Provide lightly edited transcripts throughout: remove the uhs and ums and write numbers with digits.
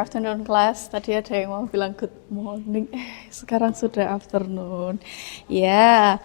afternoon class. Tadi ada yang mau bilang good morning, sekarang sudah afternoon. Ya,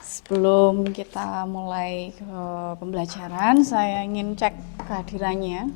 sebelum kita mulai ke pembelajaran, saya ingin cek kehadirannya.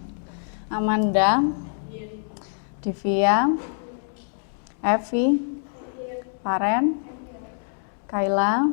Amanda, Divya, Evi, Paren, Kayla,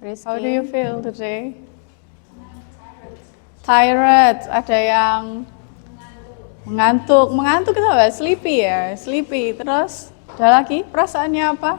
Rizky. How do you feel today? Tired. Ada yang mengantuk itu apa? Sleepy ya, sleepy. Terus ada lagi perasaannya apa?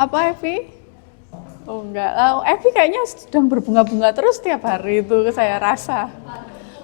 Apa Evi? Oh enggak, Evi kayaknya sedang berbunga-bunga terus tiap hari itu saya rasa.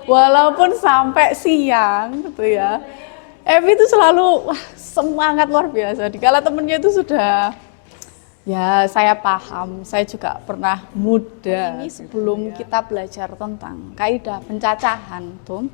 Walaupun sampai siang gitu ya. Evi itu selalu semangat luar biasa. Dikala temennya itu sudah, ya saya paham, saya juga pernah muda. Ini sebelum kita belajar tentang kaidah pencacahan tuh,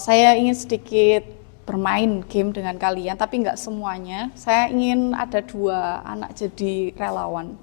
saya ingin sedikit bermain game dengan kalian, tapi nggak semuanya. Saya ingin ada 2 anak jadi relawan.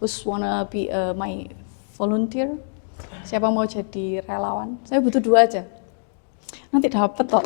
Who's wanna be my volunteer? Siapa mau jadi relawan? Saya butuh 2 aja. Nanti dapet kok.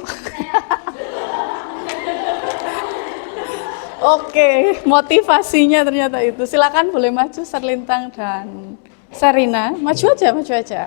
Oke, motivasinya ternyata itu. Silakan boleh maju Serlintang dan Serina. Maju aja, maju aja.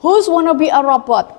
Who's wanna be a robot?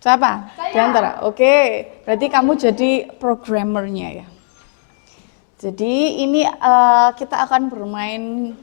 Siapa? Di antara. Oke, berarti kamu jadi programmernya ya. Jadi ini kita akan bermain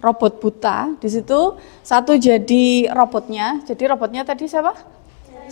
robot buta. Di situ satu jadi robotnya. Jadi robotnya tadi siapa?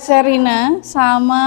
Serina, sama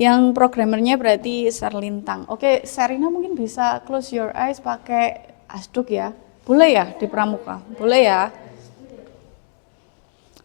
yang programmernya berarti Serlintang. Oke, Serina mungkin bisa close your eyes pakai asduk ya. Boleh ya di pramuka? Boleh ya.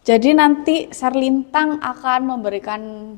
Jadi nanti Serlintang akan memberikan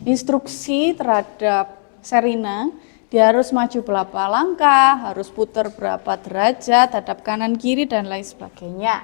instruksi terhadap Serina. Dia harus maju berapa langkah, harus putar berapa derajat, hadap kanan kiri dan lain sebagainya.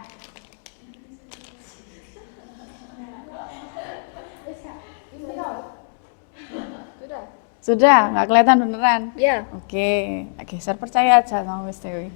Sudah, nggak kelihatan beneran? Ya. Oke, saya percaya aja sama Miss Dewi.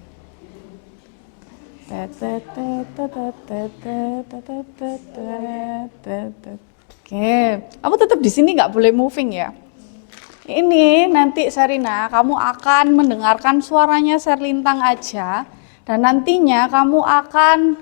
Oke, kamu tetap di sini nggak boleh moving ya. Ini nanti Serina, kamu akan mendengarkan suaranya Serlintang aja, dan nantinya kamu akan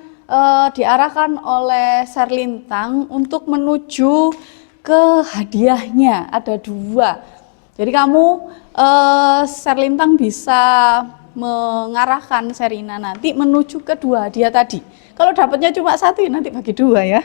diarahkan oleh Serlintang untuk menuju ke hadiahnya. Ada 2. Jadi kamu Serlintang bisa mengarahkan Serina nanti menuju ke 2 hadiah tadi. Kalau dapatnya cuma 1 nanti bagi 2 ya.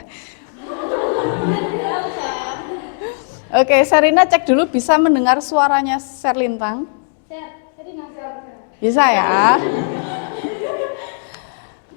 Oke, Serina cek dulu bisa mendengar suaranya Serlintang. Bisa ya.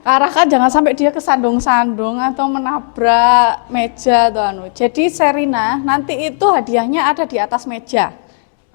Arahkan jangan sampai dia kesandung-sandung atau menabrak meja atau anu. Jadi Serina nanti itu hadiahnya ada di atas meja.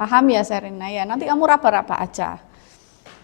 Paham ya Serina ya? Nanti kamu raba-raba aja.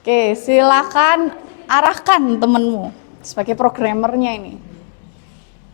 Oke, silakan arahkan temenmu sebagai programmernya ini.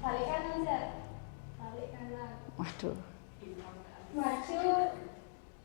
Balik kanan, Zat. Balik kanan. Waduh. Maju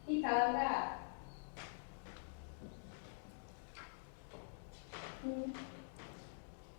3 langkah.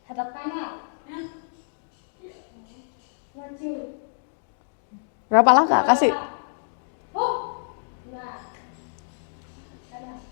Hadap kanan. Maju. Berapa langkah? Kasih. Nah. Kanan.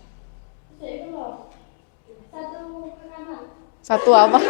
Itu loh. 1 ke kanan. 1 apa?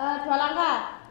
Nah, 2 langkah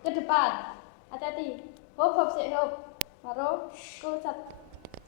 ke depan, hati-hati. Hop, sik, hop. Baru ke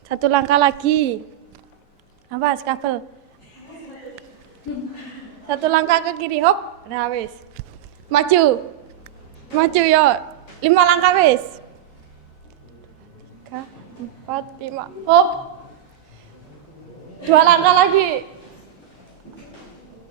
1 langkah lagi. Apa, skabel? 1 langkah ke kiri, hop. Nah, wis. Maju yo. 5 langkah wis. 3, 4, 5, hop. 2 langkah lagi.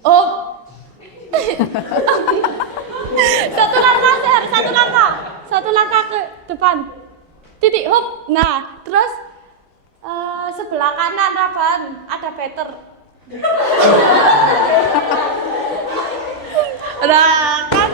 Hop. 1 langkah, Ser. 1 langkah. 1 langkah ke depan. Titik, hop. Nah, terus sebelah kanan Raban ada Peter. Nah, kan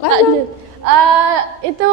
lanjut. itu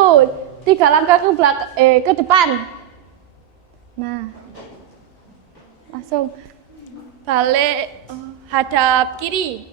3 langkah ke belakang, ke depan. Nah, langsung balik, hadap kiri.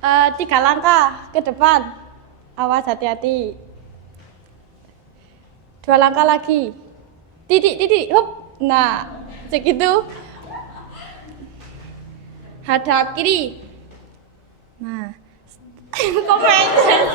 3 langkah ke depan, awas hati-hati. 2 langkah lagi, titik, hop. Nah, segitu. Hadap kiri. Nah, kok mencet.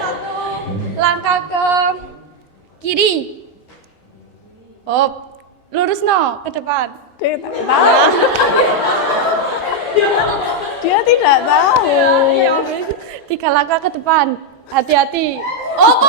Satu langkah ke kiri. Hop, lurus no ke depan. Dia tidak tahu. Dia tidak tahu. 3 langkah ke depan, hati-hati. Op.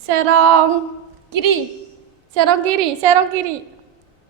Serong kiri.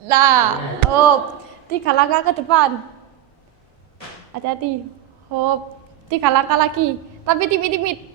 Nah, hop. 3 langkah ke depan. Hati-hati. Hop. 3 langkah lagi. Tapi timit-timit.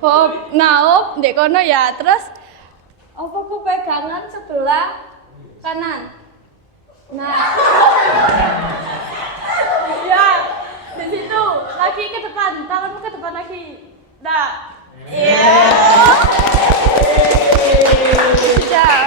Hop. Nah, hop. Ndek kono ya. Terus ku pegangan sebelah kanan. Nah. Ya. Di situ. Lagi ke depan. Tanganmu ke depan lagi. Nah.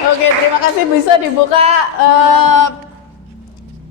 Oke, terima kasih. Bisa dibuka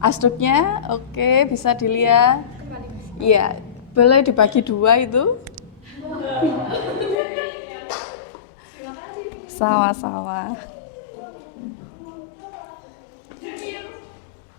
asduknya. Oke, bisa dilihat. Iya, boleh dibagi 2 itu. Sama-sama.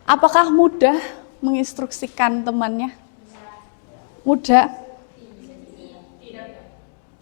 Apakah mudah menginstruksikan temannya? Mudah?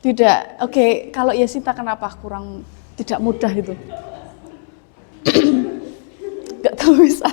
Tidak. Oke, kalau Yesita kenapa kurang tidak mudah itu? Gak tahu bisa.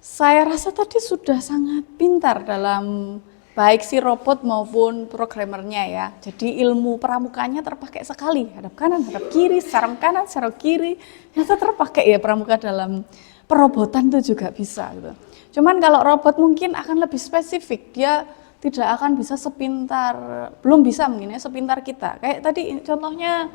Saya rasa tadi sudah sangat pintar dalam baik si robot maupun programmernya ya. Jadi ilmu pramukanya terpakai sekali. Hadap kanan, hadap kiri, serong kanan, serong kiri. Ternyata terpakai ya pramuka dalam perobotan itu juga bisa gitu. Cuman kalau robot mungkin akan lebih spesifik. Dia tidak akan bisa sepintar, belum bisa mungkin ya sepintar kita. Kayak tadi contohnya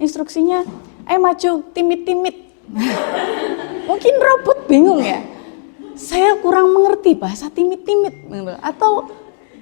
instruksinya, maju, timit-timit. Mungkin robot bingung ya. Saya kurang mengerti bahasa timit-timit. Atau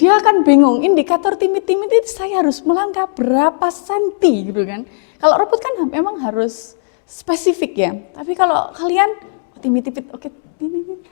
dia akan bingung, indikator timit-timit itu saya harus melangkah berapa senti gitu kan. Kalau robot kan memang harus spesifik ya. Tapi kalau kalian timit-timit, oke, timit-timit.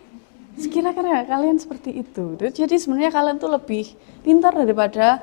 Sekira-kira kalian seperti itu. Jadi sebenarnya kalian tuh lebih pintar daripada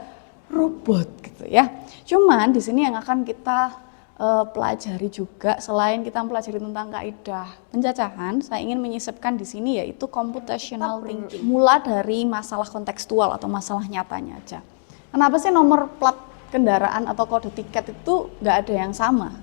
robot gitu ya. Cuman di sini yang akan kita pelajari juga, selain kita mempelajari tentang kaidah pencacahan, saya ingin menyisipkan di sini yaitu computational thinking. Mula dari masalah kontekstual atau masalah nyatanya aja. Kenapa sih nomor plat kendaraan atau kode tiket itu nggak ada yang sama?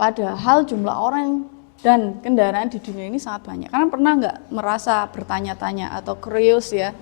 Padahal jumlah orang dan kendaraan di dunia ini sangat banyak. Kalian pernah nggak merasa bertanya-tanya atau curious ya,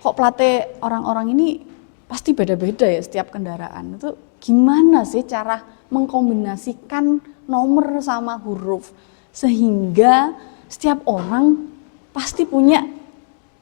kok plate orang-orang ini pasti beda-beda ya setiap kendaraan. Itu gimana sih cara mengkombinasikan nomor sama huruf sehingga setiap orang pasti punya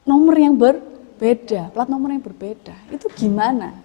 nomor yang berbeda, plat nomor yang berbeda. Itu gimana?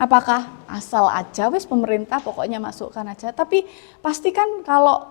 Apakah asal aja wes pemerintah pokoknya masukkan aja, tapi pastikan kalau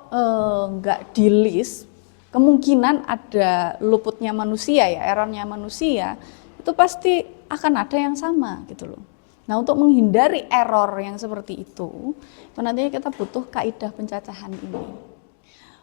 nggak di list, kemungkinan ada luputnya manusia ya, errornya manusia, itu pasti akan ada yang sama gitu loh. Nah, untuk menghindari error yang seperti itu nantinya kita butuh kaidah pencacahan ini.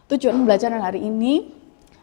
Tujuan pembelajaran hari ini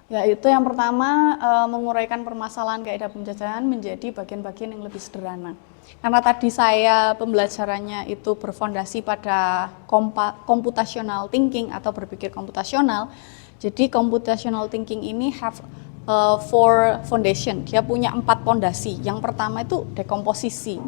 yaitu yang pertama menguraikan permasalahan kaidah pencacahan menjadi bagian-bagian yang lebih sederhana. Karena tadi saya pembelajarannya itu berfondasi pada computational thinking atau berpikir komputasional. Jadi computational thinking ini have 4 foundation. Dia punya 4 fondasi. Yang pertama itu dekomposisi.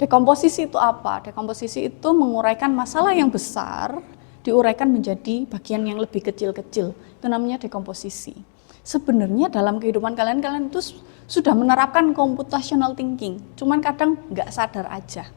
Dekomposisi itu apa? Dekomposisi itu menguraikan masalah yang besar, diuraikan menjadi bagian yang lebih kecil-kecil. Itu namanya dekomposisi. Sebenarnya dalam kehidupan kalian itu sudah menerapkan computational thinking, cuman kadang nggak sadar aja.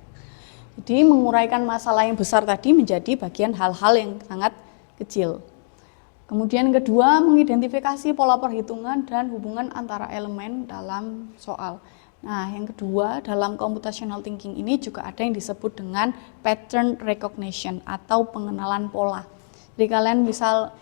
Jadi menguraikan masalah yang besar tadi menjadi bagian hal-hal yang sangat kecil. Kemudian kedua, mengidentifikasi pola perhitungan dan hubungan antara elemen dalam soal. Nah, yang kedua dalam computational thinking ini juga ada yang disebut dengan pattern recognition atau pengenalan pola. Jadi kalian misal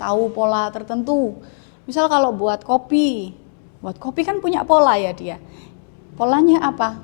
tahu pola tertentu. Misal kalau buat kopi kan punya pola ya dia. Polanya apa?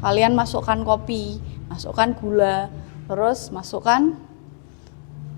Kalian masukkan kopi, masukkan gula, terus masukkan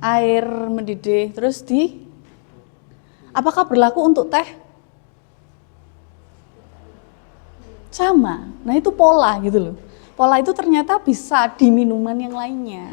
air mendidih, terus apakah berlaku untuk teh? Sama. Nah itu pola gitu loh. Pola itu ternyata bisa di minuman yang lainnya.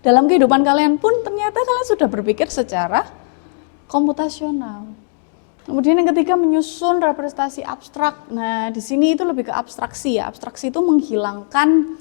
Dalam kehidupan kalian pun ternyata kalian sudah berpikir secara komputasional. Kemudian yang ketiga menyusun representasi abstrak. Nah di sini itu lebih ke abstraksi ya. Abstraksi itu menghilangkan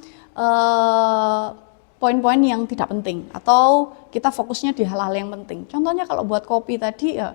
poin-poin yang tidak penting atau kita fokusnya di hal-hal yang penting. Contohnya kalau buat kopi tadi ya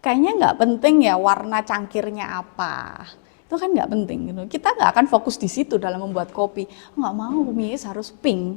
kayaknya nggak penting ya warna cangkirnya apa. Itu kan nggak penting gitu. Kita nggak akan fokus di situ dalam membuat kopi. Nggak mau kumis harus pink,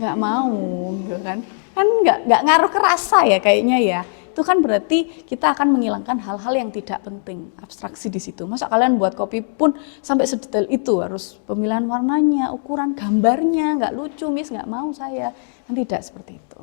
nggak mau gitu kan. Kan nggak ngaruh ke rasa ya kayaknya ya. Itu kan berarti kita akan menghilangkan hal-hal yang tidak penting, abstraksi di situ. Masa kalian buat kopi pun sampai sedetail itu, harus pemilihan warnanya, ukuran gambarnya, nggak lucu, Miss, nggak mau saya. Kan tidak seperti itu.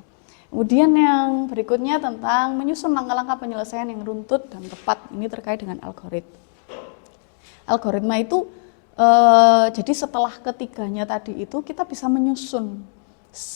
Kemudian yang berikutnya tentang menyusun langkah-langkah penyelesaian yang runtut dan tepat. Ini terkait dengan algoritma. Algoritma itu, jadi setelah ketiganya tadi itu kita bisa menyusun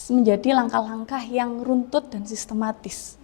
menjadi langkah-langkah yang runtut dan sistematis.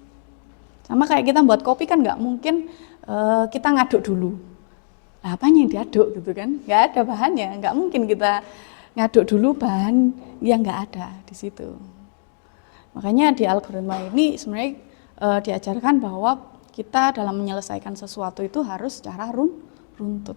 Sama kayak kita buat kopi kan nggak mungkin kita ngaduk dulu. Nah, apanya yang diaduk gitu kan? Nggak ada bahannya, nggak mungkin kita ngaduk dulu bahan yang nggak ada di situ. Makanya di algoritma ini sebenarnya diajarkan bahwa kita dalam menyelesaikan sesuatu itu harus secara runtut.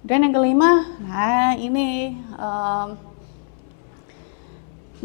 Dan yang kelima, nah ini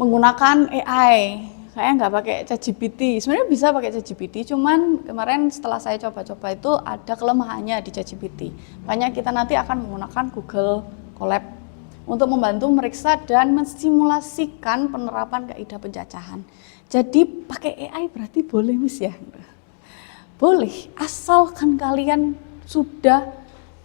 menggunakan AI. Saya nggak pakai ChatGPT, sebenarnya bisa pakai ChatGPT, cuman kemarin setelah saya coba-coba itu ada kelemahannya di ChatGPT. Makanya kita nanti akan menggunakan Google Colab untuk membantu meriksa dan mensimulasikan penerapan kaidah pencacahan. Jadi pakai AI berarti boleh Miss ya? Boleh, asalkan kalian sudah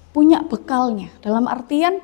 punya bekalnya. Dalam artian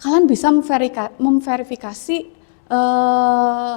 kalian bisa memverifikasi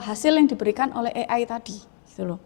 hasil yang diberikan oleh AI tadi, gitu loh.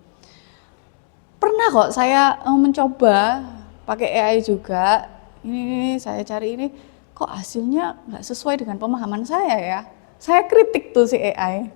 Pernah kok saya mencoba pakai AI juga. Ini saya cari ini, kok hasilnya nggak sesuai dengan pemahaman saya ya. Saya kritik tuh si AI.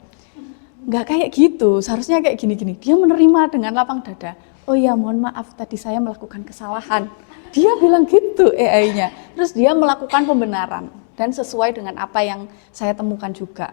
Nggak kayak gitu, seharusnya kayak gini-gini. Dia menerima dengan lapang dada. Oh ya, mohon maaf tadi saya melakukan kesalahan. Dia bilang gitu AI-nya. Terus dia melakukan pembenaran dan sesuai dengan apa yang saya temukan juga.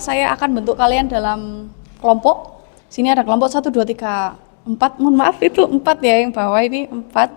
Saya akan bentuk kalian dalam kelompok. Sini ada kelompok 1, 2, 3, 4. Mohon maaf itu 4 ya, yang bawah ini 4.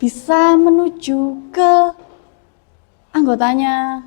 Bisa menuju ke anggotanya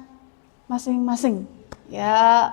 masing-masing. Ya,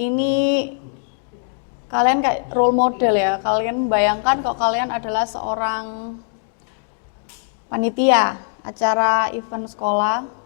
ini kalian kayak role model ya. Kalian bayangkan kalau kalian adalah seorang panitia acara event sekolah.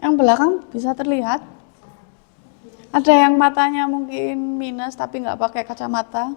Yang belakang bisa terlihat. Ada yang matanya mungkin minus tapi nggak pakai kacamata.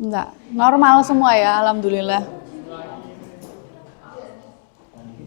Enggak, normal semua ya, alhamdulillah.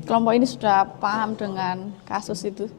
Kelompok ini sudah paham dengan kasus itu?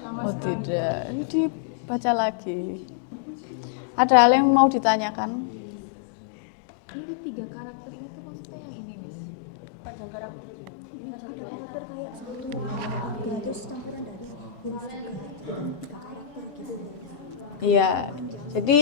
Oh tidak, ini dibaca lagi. Ada hal yang mau ditanyakan? Ini 3 karakter ini tuh maksudnya yang ini Miss? Panjang karakter ini ada karakter kayak satu terus campuran dari huruf juga 3 karakter gitu. Iya, jadi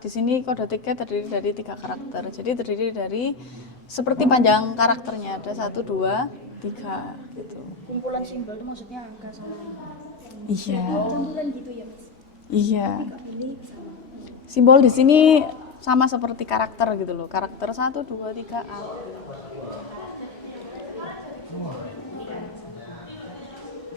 di sini kode 3 terdiri dari 3 karakter. Jadi terdiri dari seperti panjang karakternya, ada 1, 2, 3 gitu. Kumpulan simbol itu maksudnya angka sama Iya. campuran gitu ya Mas? Iya. Ini sama. Simbol di sini sama seperti karakter gitu loh. Karakter 1, 2, 3 A.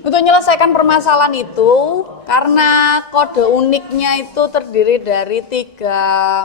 Untuk menyelesaikan permasalahan itu, karena kode uniknya itu terdiri dari tiga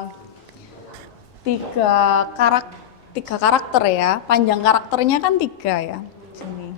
3 karakter ya. Panjang karakternya kan 3 ya. Sini.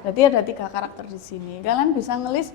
Berarti ada 3 karakter di sini. Kalian bisa ngelis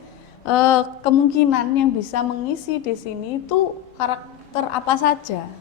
kemungkinan yang bisa mengisi di sini itu karakter apa saja.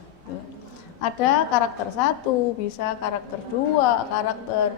Ada karakter 1, bisa karakter 2, karakter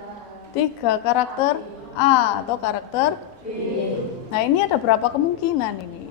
3, karakter A atau karakter B. Nah ini ada berapa kemungkinan ini?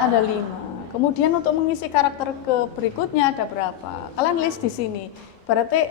Ada 5. Kemudian untuk mengisi karakter ke berikutnya ada berapa? Kalian list di sini. Berarti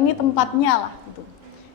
ini tempatnya lah gitu.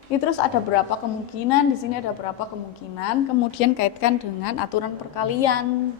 Ini terus ada berapa kemungkinan, di sini ada berapa kemungkinan, kemudian kaitkan dengan aturan perkalian.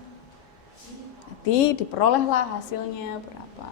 Nanti diperolehlah hasilnya berapa,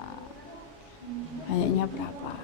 banyaknya berapa.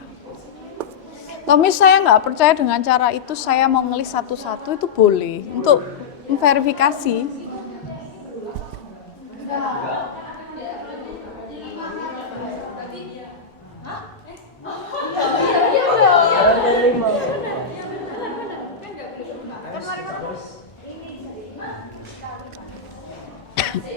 Tapi saya nggak percaya dengan cara itu, saya mau ngelis satu-satu itu boleh untuk memverifikasi.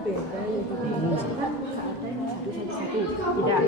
Beda ya jadi kan nggak ada yang 1 1 1 tidak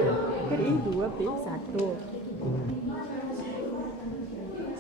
kan ini 2 B 1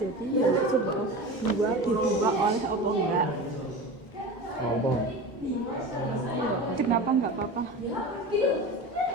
jadi ya coba 2 dirubah oleh apa enggak kenapa enggak apa-apa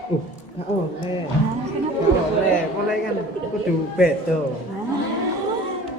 Gak oleh. kenapa Gak oleh. Oleh kan kudu beda.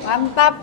Mantap.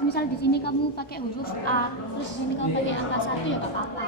Misal di sini kamu pakai huruf A, terus di sini kamu pakai angka 1 ya nggak apa-apa.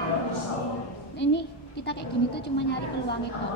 Ini kita kayak gini tuh cuma nyari peluang itu.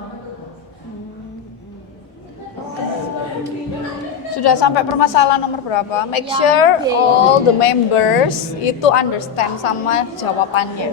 Sudah sampai permasalahan nomor berapa? Make sure all the members itu understand sama jawabannya.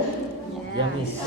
Ya, Miss.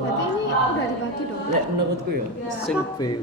berarti ini udah dibagi dong Lek menurutku ya, sing B.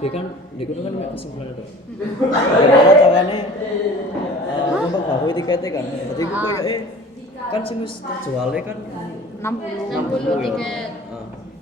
B kan di kudu kan mek kesimpulan itu. Karena carane untuk baru tiketnya kan. Jadi gue kayak kan sing wis terjualnya kan 60 tiket.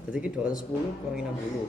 Jadi ki 210 kurangi 60.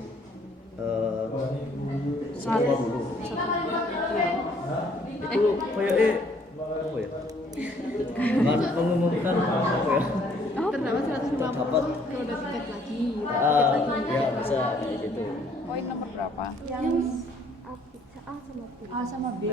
150. Itu kayak apa ya? Kan mengumumkan apa ya? terdapat 150 Dapat. kalau udah tiket lagi Ya bisa kayak gitu. Poin nomor berapa? yang A sama B A sama B.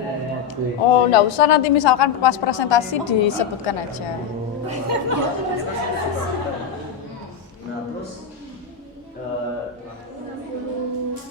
Oh, enggak usah, nanti misalkan pas presentasi disebutkan aja. Nah terus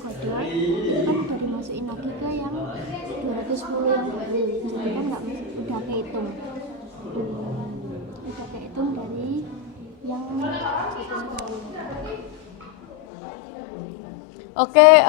kodok kan udah dimasukin lagi ke yang 210 yang baru jadi kan nggak udah kehitung dari yang 110. Oke,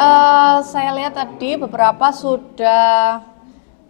saya lihat tadi beberapa sudah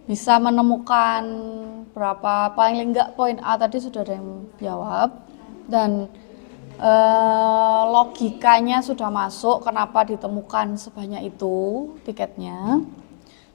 bisa menemukan berapa, paling enggak poin A tadi sudah ada yang jawab, dan logikanya sudah masuk kenapa ditemukan sebanyak itu tiketnya.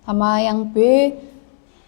Sama yang B,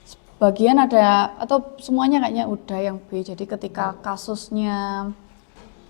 sebagian ada atau semuanya kayaknya udah yang B. Jadi ketika kasusnya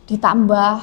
ditambah,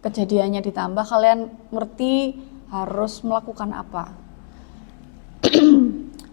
kejadiannya ditambah, kalian ngerti harus melakukan apa.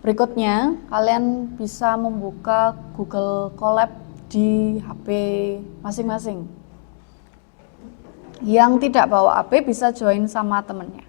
Berikutnya, kalian bisa membuka Google Colab di HP masing-masing. Yang tidak bawa HP bisa join sama temennya.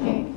Oke.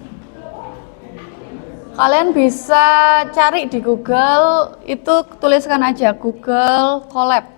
Kalian bisa cari di Google, itu tuliskan aja Google Colab.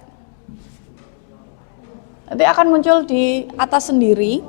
Nanti akan muncul di atas sendiri,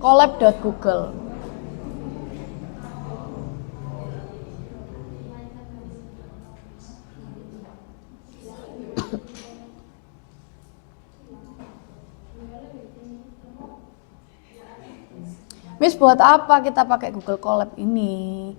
colab.google. Miss, buat apa kita pakai Google Colab ini?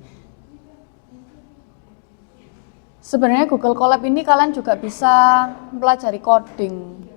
Sebenarnya Google Colab ini kalian juga bisa mempelajari coding.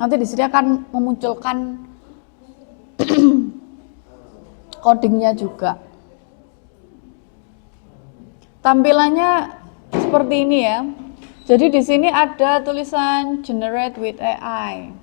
Nanti di sini akan memunculkan codingnya juga. Tampilannya seperti ini ya. Jadi di sini ada tulisan generate with AI.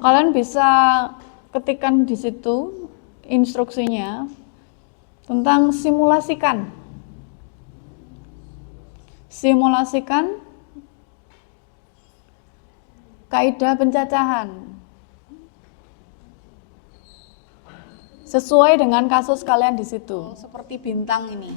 Kalian bisa ketikkan di situ instruksinya tentang simulasikan. Simulasikan kaidah pencacahan sesuai dengan kasus kalian di situ, seperti bintang ini.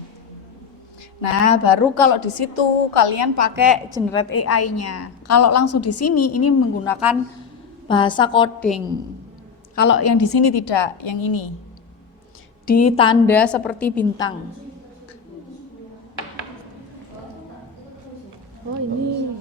Nah, baru kalau di situ kalian pakai generate AI-nya. Kalau langsung di sini ini menggunakan bahasa coding. Kalau yang di sini tidak, yang ini ditanda seperti bintang. Oh ini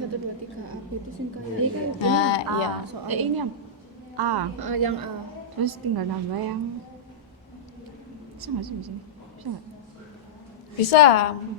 1, 2, 3 A itu sing kayak ini kan Nah, A, iya. soalnya Ini yang A. yang A. Terus tinggal nambah yang bisa nggak sih di sini? Bisa nggak? Bisa.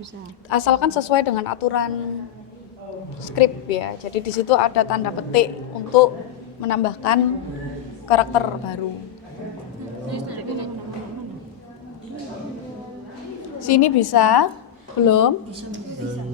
Bisa. Asalkan sesuai dengan aturan skrip ya. Jadi di situ ada tanda petik untuk menambahkan karakter baru. Sini bisa? Belum?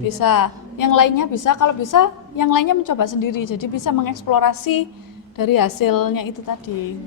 Bisa. Yang lainnya bisa. Kalau bisa, yang lainnya mencoba sendiri. Jadi bisa mengeksplorasi dari hasilnya itu tadi.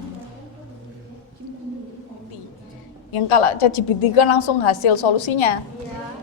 Yang kalau ChatGPT kan langsung hasil solusinya.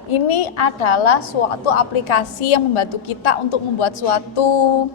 Ini adalah suatu aplikasi yang membantu kita untuk membuat suatu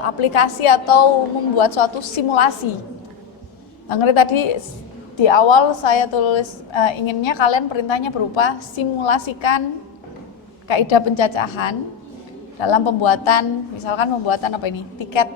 aplikasi atau membuat suatu simulasi. Ngerti tadi di awal saya tulis inginnya kalian perintahnya berupa simulasikan kaidah pencacahan dalam pembuatan, misalkan pembuatan apa ini, tiket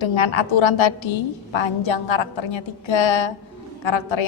dengan aturan tadi, panjang karakternya 3, karakter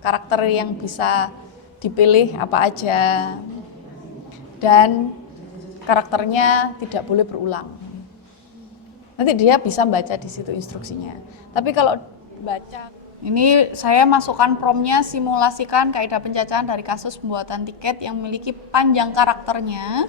karakter yang bisa dipilih apa aja, dan karakternya tidak boleh berulang. Nanti dia bisa baca di situ instruksinya. Tapi kalau baca, ini saya masukkan promptnya simulasikan kaidah pencacahan dari kasus pembuatan tiket yang memiliki panjang karakternya,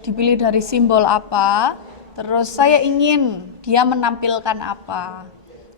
dipilih dari simbol apa. Terus saya ingin dia menampilkan apa?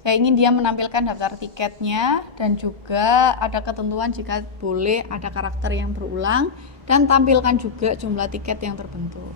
Saya ingin dia menampilkan daftar tiketnya dan juga ada ketentuan jika boleh ada karakter yang berulang dan tampilkan juga jumlah tiket yang terbentuk.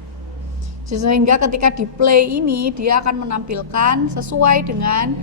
Sehingga ketika di play ini dia akan menampilkan sesuai dengan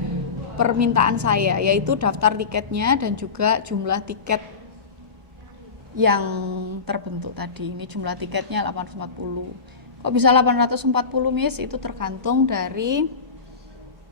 permintaan saya, yaitu daftar tiketnya dan juga jumlah tiket yang terbentuk tadi. Ini jumlah tiketnya 840. Kok bisa 840 Miss? Itu tergantung dari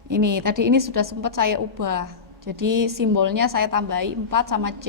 ini. Tadi ini sudah sempat saya ubah. Jadi simbolnya saya tambahi 4 sama C.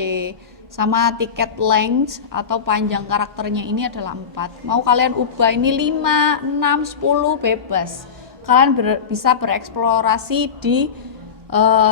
Sama tiket length atau panjang karakternya ini adalah 4. Mau kalian ubah ini 5, 6, 10 bebas. Kalian bisa bereksplorasi di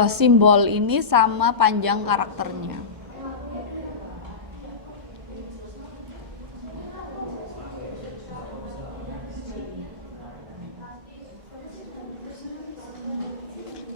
simbol ini sama panjang karakternya.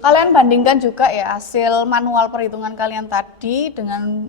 Kalian bandingkan juga ya hasil manual perhitungan kalian tadi dengan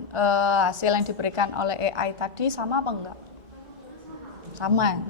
hasil yang diberikan oleh AI tadi sama apa enggak? Sama.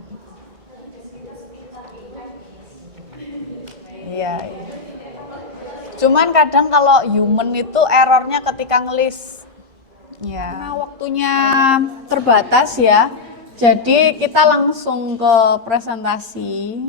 Iya. Cuman kadang kalau human itu errornya ketika ngelis. Ya. Karena waktunya terbatas ya. Jadi kita langsung ke presentasi.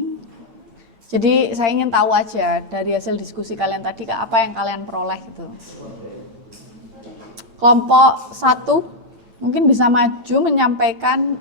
Jadi saya ingin tahu aja dari hasil diskusi kalian tadi apa yang kalian peroleh gitu. Kelompok 1 mungkin bisa maju menyampaikan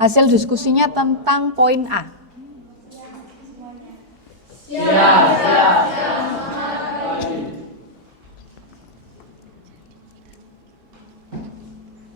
hasil diskusinya tentang poin A.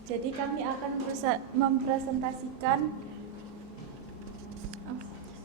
Jadi kami akan mempresentasikan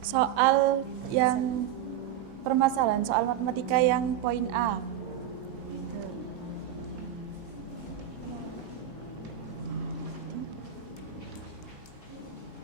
soal yang permasalahan soal matematika yang poin A.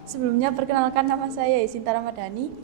Sebelumnya perkenalkan nama saya Sinta Ramadhani.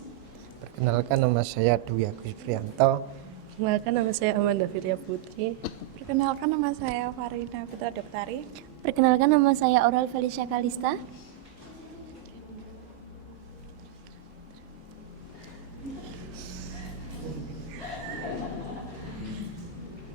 Perkenalkan nama saya Dwi Agus Prianto. Perkenalkan nama saya Amanda Firya Putri. Perkenalkan nama saya Farina Putra Daktari. Perkenalkan nama saya Oral Felicia Kalista.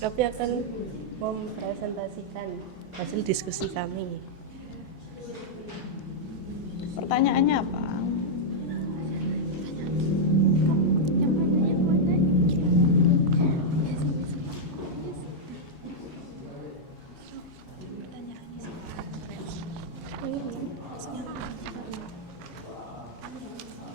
Kami akan mempresentasikan hasil diskusi kami. Pertanyaannya apa?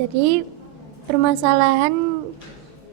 Jadi permasalahan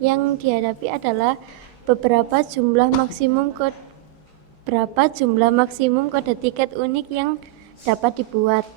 yang dihadapi adalah berapa jumlah maksimum kode tiket unik yang dapat dibuat.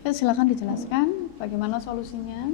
Ya, silakan dijelaskan bagaimana solusinya.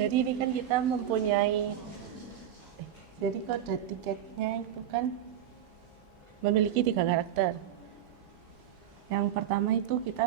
Jadi ini kan kita mempunyai, jadi kode tiketnya itu kan memiliki 3 karakter. Yang pertama itu kita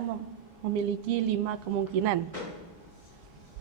memiliki 5 kemungkinan.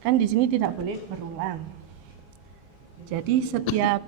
Kan di sini tidak boleh berulang. Jadi setiap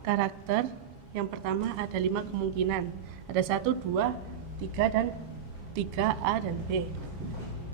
karakter yang pertama ada 5 kemungkinan. Ada 1, 2, 3 dan 3A dan B.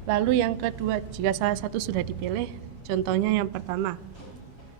Lalu yang kedua, jika salah satu sudah dipilih, contohnya yang pertama,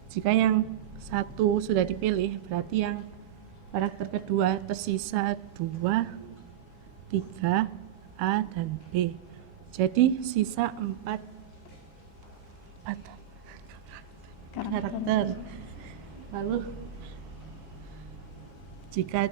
jika yang satu sudah dipilih, berarti yang karakter kedua tersisa 2, 3, A, dan B. Jadi sisa 4 karakter. Lalu jika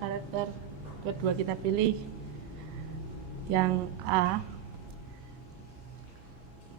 karakter kedua kita pilih yang A,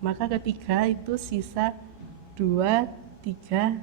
maka ketiga itu sisa 2, 3,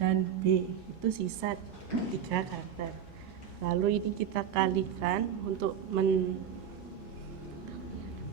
dan B, itu sisa 3 karakter. Lalu ini kita kalikan untuk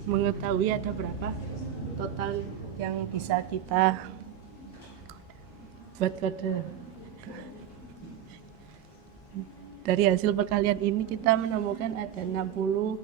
mengetahui ada berapa total yang bisa kita buat kode. Dari hasil perkalian ini kita menemukan ada 60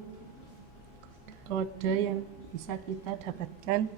kode yang bisa kita dapatkan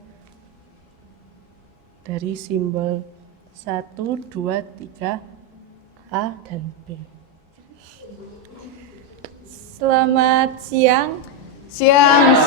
dari simbol 1, 2, 3, A, dan B. Selamat siang. Siang,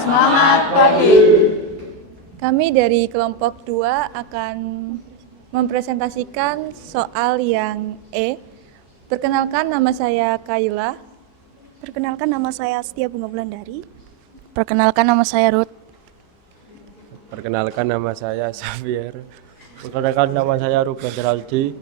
semangat pagi. Kami dari kelompok 2 akan mempresentasikan soal yang E. Perkenalkan, nama saya Kaila. Perkenalkan, nama saya Setia Bunga Wulandari. Perkenalkan, nama saya Ruth. Perkenalkan, nama saya Xavier. Perkenalkan, nama saya Ruben Geraldi.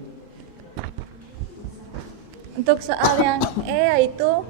Untuk soal yang E yaitu,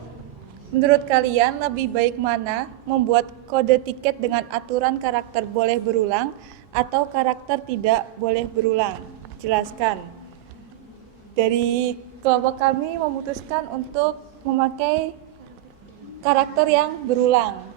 menurut kalian lebih baik mana, membuat kode tiket dengan aturan karakter boleh berulang atau karakter tidak boleh berulang? Jelaskan. Dari kelompok kami memutuskan untuk memakai karakter yang berulang.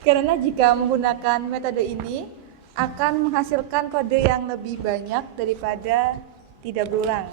Karena jika menggunakan metode ini akan menghasilkan kode yang lebih banyak daripada tidak berulang.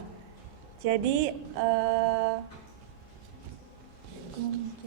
Jadi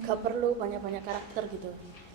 Gak perlu banyak-banyak karakter gitu.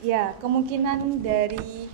ya, kemungkinan dari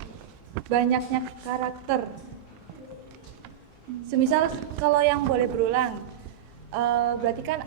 banyaknya karakter. Semisal kalau yang boleh berulang, berarti kan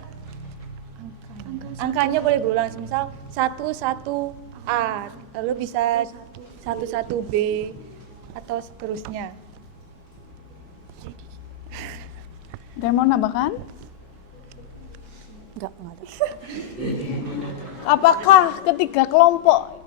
angkanya boleh berulang. Semisal 11A, lalu bisa 11B atau seterusnya. Ada yang mau nambahkan? Enggak ada. Apakah ketiga kelompok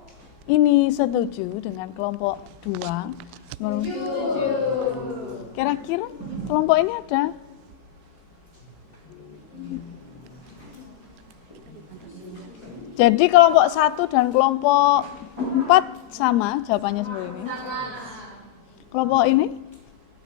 ini setuju dengan kelompok 2? Kira-kira kelompok ini ada? Jadi kelompok 1 dan kelompok 4 sama jawabannya seperti ini. Kelompok ini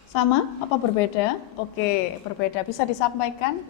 sama apa berbeda? Oke, berbeda. Bisa disampaikan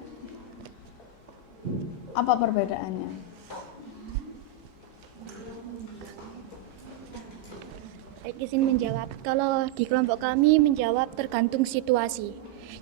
apa perbedaannya? baik izin menjawab. Kalau di kelompok kami menjawab tergantung situasi.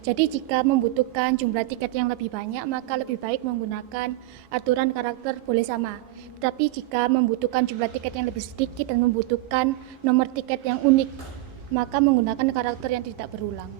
Jadi jika membutuhkan jumlah tiket yang lebih banyak, maka lebih baik menggunakan aturan karakter boleh sama. Tetapi jika membutuhkan jumlah tiket yang lebih sedikit dan membutuhkan nomor tiket yang unik, maka menggunakan karakter yang tidak berulang.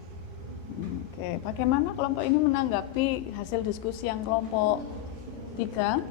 Oke, bagaimana kelompok ini menanggapi hasil diskusi yang kelompok 3?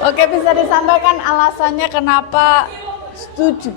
Oke, bisa disampaikan alasannya kenapa setuju?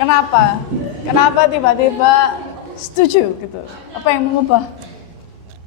Kenapa? Kenapa tiba-tiba setuju gitu? Apa yang mengubah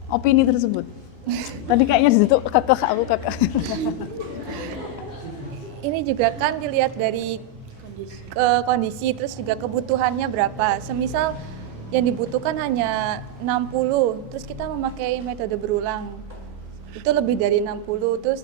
opini tersebut? Tadi kayaknya di situ aku kakak. Ini juga kan dilihat dari kondisi, terus juga kebutuhannya berapa. Semisal yang dibutuhkan hanya 60, terus kita memakai metode berulang, itu lebih dari 60, terus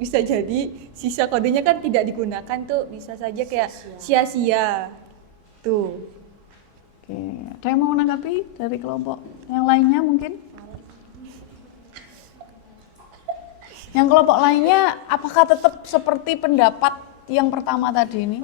bisa jadi sisa kodenya kan tidak digunakan tuh, bisa saja kayak sia-sia tuh. Oke, ada yang mau menanggapi dari kelompok yang lainnya mungkin? Yang kelompok lainnya apakah tetap seperti pendapat yang pertama tadi ini?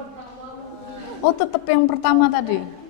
Oh, tetap yang pertama tadi.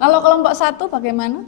Kalau kelompok 1 bagaimana?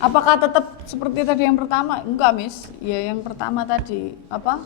Apakah tetap seperti tadi yang pertama? Enggak, Miss. Ya, yang pertama tadi apa?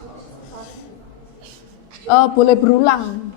Boleh berulang.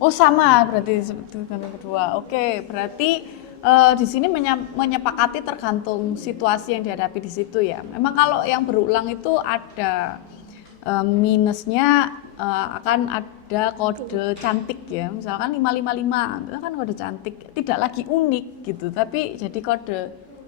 Oh, sama berarti seperti yang kedua. Oke, berarti di sini menyepakati tergantung situasi yang dihadapi di situ ya. Memang kalau yang berulang itu ada minusnya, akan ada kode cantik ya. Misalkan 555 itu kan kode cantik, tidak lagi unik gitu, tapi jadi kode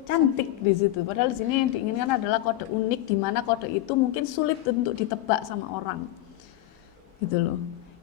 cantik di situ. Padahal di sini yang diinginkan adalah kode unik, di mana kode itu mungkin sulit untuk ditebak sama orang. Gitu loh.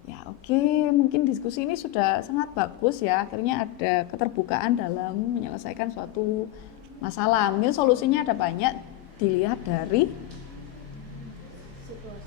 Ya oke, mungkin diskusi ini sudah sangat bagus ya. Akhirnya ada keterbukaan dalam menyelesaikan suatu masalah. Mungkin solusinya ada banyak, dilihat dari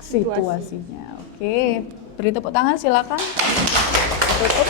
situasinya. Oke, beri tepuk tangan silakan. Tutup.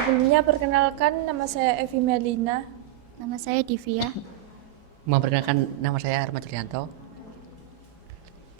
Sebelumnya perkenalkan, nama saya Evi Melina. Nama saya Divia. Memperkenalkan, nama saya Armad Julianto.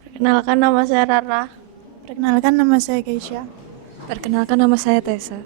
Perkenalkan, nama saya Rara. Perkenalkan, nama saya Keisha. Perkenalkan, nama saya Tessa.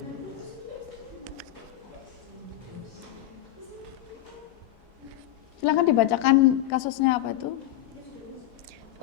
Silakan dibacakan kasusnya apa itu?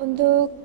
Untuk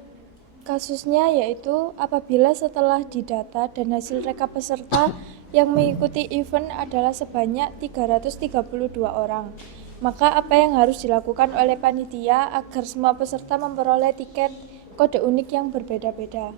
kasusnya yaitu apabila setelah didata dan hasil rekap peserta yang mengikuti event adalah sebanyak 332 orang, maka apa yang harus dilakukan oleh panitia agar semua peserta memperoleh tiket kode unik yang berbeda-beda?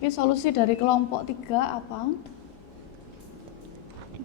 Oke, solusi dari kelompok 3 apa?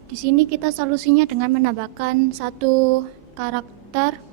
Di sini kita solusinya dengan menambahkan satu karakter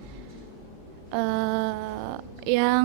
yang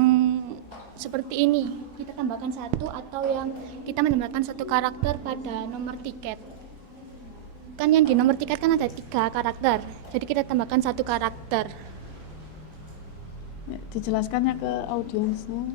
seperti ini. Kita tambahkan satu, atau yang kita menambahkan satu karakter pada nomor tiket. Kan yang di nomor tiket kan ada 3 karakter, jadi kita tambahkan satu karakter. Ya, dijelaskannya ke audiensnya.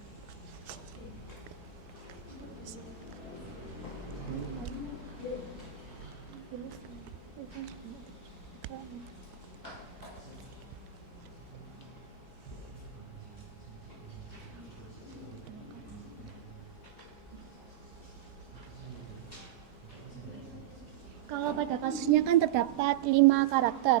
Kalau pada kasusnya kan terdapat 5 karakter.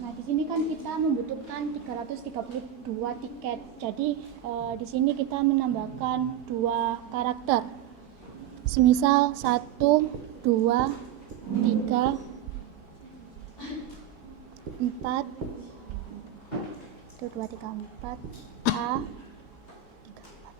Nah, di sini kan kita membutuhkan 332 tiket. Jadi di sini kita menambahkan 2 karakter. Semisal 1, 2, 3, 4. 1, 2, 3, 4. A 3, 4,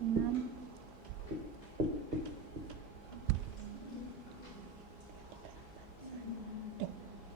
5, 6.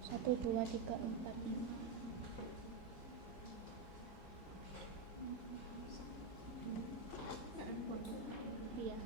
1, 2, 3, 4, 5. Iya.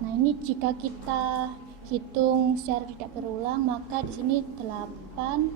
Nah, ini jika kita hitung secara tidak berulang, maka di sini 8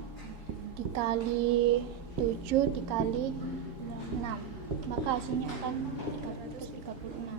dikali 7 dikali 6. Maka hasilnya akan 336.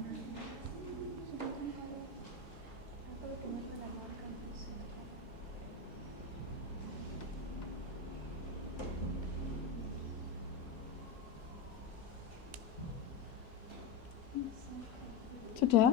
Sudah?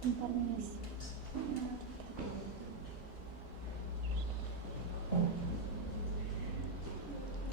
Bentar, Miss.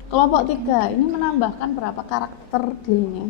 Kelompok 3 ini menambahkan berapa karakter dealnya?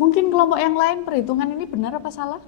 Mungkin kelompok yang lain perhitungan ini benar apa salah?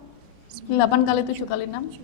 8 kali 7 kali 6?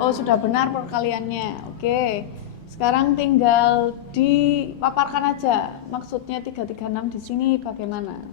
Oh, sudah benar perkaliannya. Oke. Sekarang tinggal dipaparkan aja. Maksudnya 336 di sini bagaimana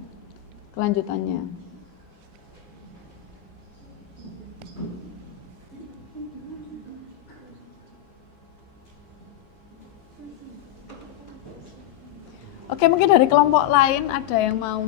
kelanjutannya? Oke, mungkin dari kelompok lain ada yang mau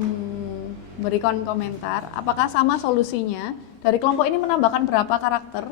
berikan komentar. Apakah sama solusinya? Dari kelompok ini menambahkan berapa karakter?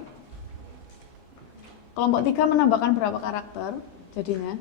Kelompok 3 menambahkan berapa karakter jadinya?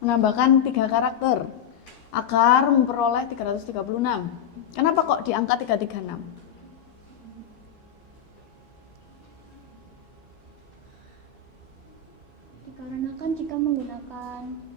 Menambahkan 3 karakter agar memperoleh 336. Kenapa kok di angka 336? Dikarenakan jika menggunakan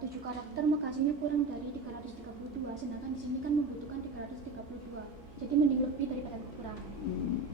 7 karakter maka hasilnya kurang dari 332, sedangkan di sini kan membutuhkan 332. Jadi mending lebih daripada kurang.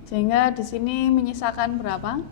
Sehingga di sini menyisakan berapa?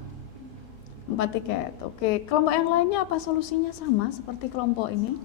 4 tiket. Oke, kelompok yang lainnya apa solusinya sama seperti kelompok ini?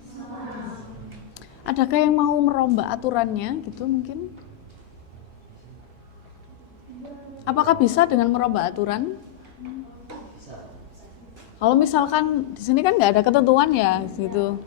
Sama. Adakah yang mau merombak aturannya gitu mungkin? Apakah bisa dengan merombak aturan? Kalau misalkan di sini kan nggak ada ketentuan ya gitu.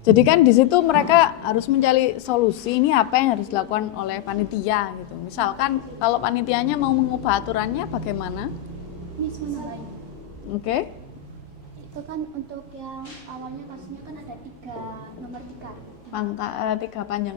Jadi kan di situ mereka harus mencari solusi ini apa yang harus dilakukan oleh panitia gitu. Misalkan kalau panitianya mau mengubah aturannya bagaimana? Miss, mana lain? Oke. Itu kan untuk yang awalnya kasusnya kan ada 3 nomor 3. 3 panjang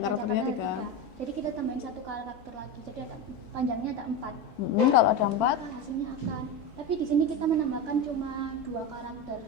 karakternya 3. Jadi kita tambahin 1 karakter lagi. Jadi ada panjangnya ada 4. Kalau ada 4 maka hasilnya akan. Tapi di sini kita menambahkan cuma 2 karakter.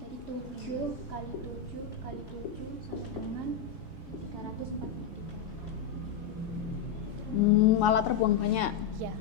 Jadi 7 kali 7 kali 7 sama dengan 343. Malah terbuang banyak. Iya.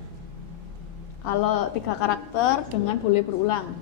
Kalau 3 karakter dengan boleh berulang.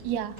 Iya.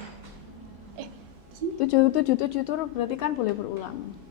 7 itu berarti kan boleh berulang.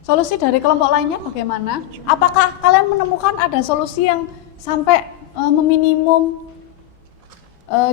Solusi dari kelompok lainnya bagaimana? Apakah kalian menemukan ada solusi yang sampai meminimum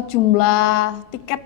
jumlah tiket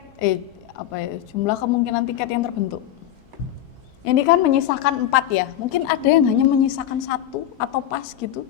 jumlah kemungkinan tiket yang terbentuk? Ini kan menyisakan 4 ya. Mungkin ada yang hanya menyisakan 1 atau pas gitu.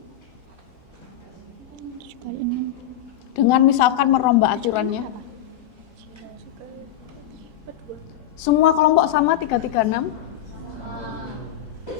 Dengan misalkan merombak aturannya. Semua kelompok sama 336?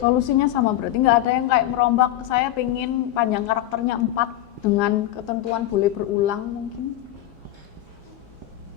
Solusinya sama, berarti nggak ada yang kayak merombak, saya pengen panjang karakternya 4 dengan ketentuan boleh berulang mungkin.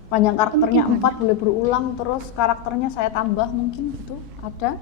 Panjang karakternya 4 boleh berulang, terus karakternya saya tambah mungkin gitu, ada?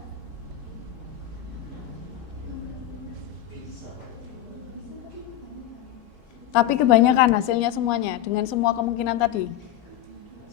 Tapi kebanyakan hasilnya semuanya, dengan semua kemungkinan tadi?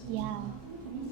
Ya.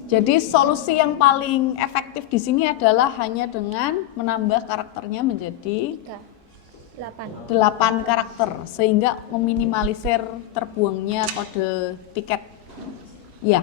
Jadi solusi yang paling efektif di sini adalah hanya dengan menambah karakternya menjadi 8 karakter sehingga meminimalisir terbuangnya kode tiket. Ya,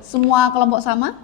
semua kelompok sama?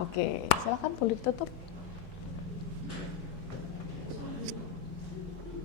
Oke, silakan boleh ditutup.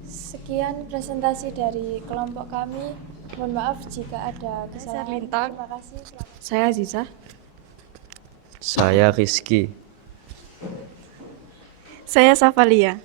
Sekian presentasi dari kelompok kami. Mohon maaf jika ada kesalahan. Terima kasih. Saya Aziza. Saya Rizky. Saya Safalia.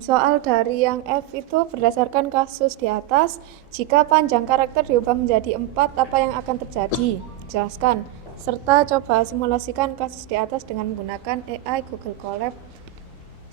Soal dari yang F itu berdasarkan kasus di atas, jika panjang karakter diubah menjadi 4, apa yang akan terjadi? Jelaskan. Serta coba simulasikan kasus di atas dengan menggunakan AI Google Colab.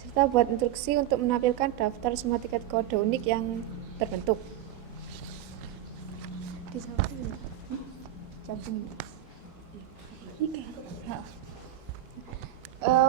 Serta buat instruksi untuk menampilkan daftar semua tiket kode unik yang terbentuk.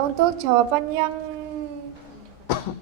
Untuk jawaban yang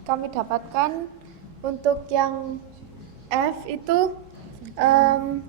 kami dapatkan untuk yang F itu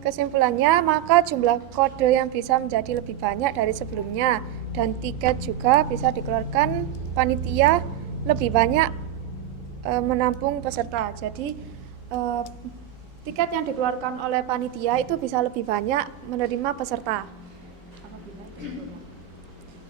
kesimpulannya maka jumlah kode yang bisa menjadi lebih banyak dari sebelumnya dan tiket juga bisa dikeluarkan panitia lebih banyak menampung peserta. Jadi tiket yang dikeluarkan oleh panitia itu bisa lebih banyak menerima peserta.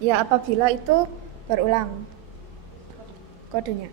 Ya, apabila itu berulang kodenya.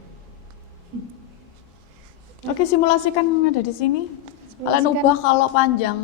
Oke, simulasikan yang ada di sini. Kalian ubah kalau panjang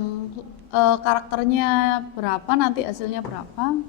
karakternya berapa, nanti hasilnya berapa.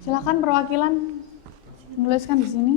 Silakan perwakilan menuliskan di sini.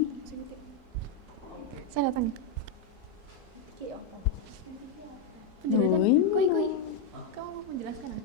Saya datang. Kamu mau menjelaskan?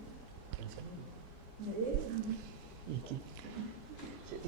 Iki.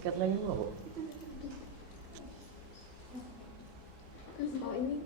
Tiket lagi apa? Oh, ini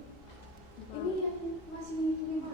yang masih 5.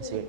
Masih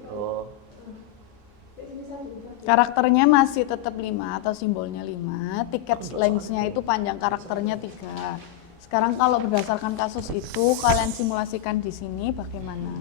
Karakternya masih tetap 5 atau simbolnya 5. Tiket lengthnya itu panjang karakternya 3. Sekarang kalau berdasarkan kasus itu kalian simulasikan di sini bagaimana?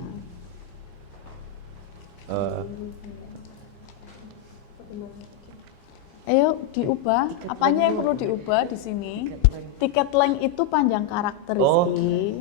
Ayo diubah. Apanya yang perlu diubah di sini? Tiket length itu panjang karakter. Oh,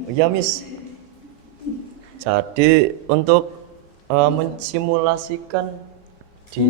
iya Miss. Jadi untuk mensimulasikan di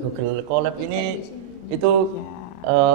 Google Colab ini itu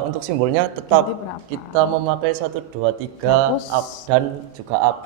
untuk simbolnya tetap kita memakai 1, 2, 3 dan juga AB.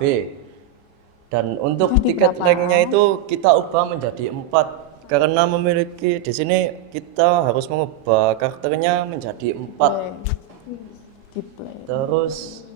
Dan untuk tiket length-nya itu kita ubah menjadi 4 karena memiliki di sini kita harus mengubah karakternya menjadi 4. Terus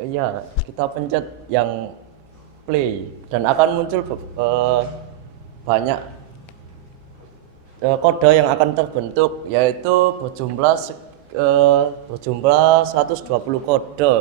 ya kita pencet yang play dan akan muncul banyak kode yang akan terbentuk, yaitu berjumlah 120 kode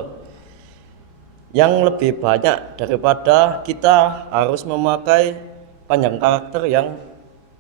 yang lebih banyak daripada kita harus memakai panjang karakter yang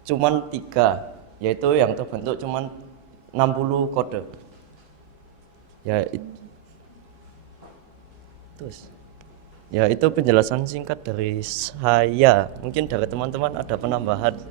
cuman 3, yaitu yang terbentuk cuman 60 kode. Ya itu penjelasan singkat dari saya. Mungkin dari teman-teman ada penambahan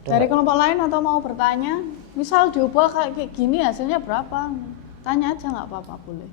dari kelompok lain atau mau bertanya? Misal diubah kayak gini hasilnya berapa? Tanya aja, nggak apa-apa, boleh.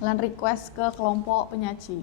Kalian request ke kelompok penyaji.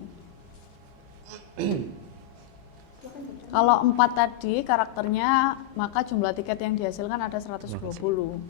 Kalau 4 tadi karakternya, maka jumlah tiket yang dihasilkan ada 120.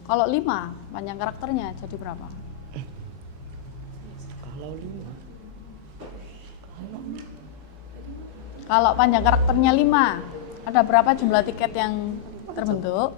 Kalau 5 panjang karakternya jadi berapa? Kalau panjang karakternya 5, ada berapa jumlah tiket yang terbentuk?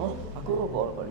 Oh, aku lupa.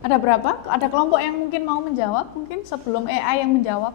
Ada berapa? Ada kelompok yang mungkin mau menjawab, mungkin sebelum AI yang menjawab.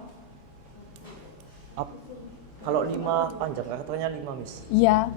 Kalau 5 panjang karakternya 5, Miss. Iya.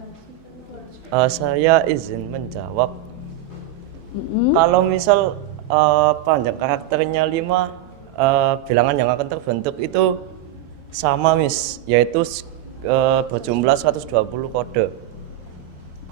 Saya izin menjawab. Kalau misal panjang karakternya 5, bilangan yang akan terbentuk itu sama, Miss, yaitu berjumlah 120 kode.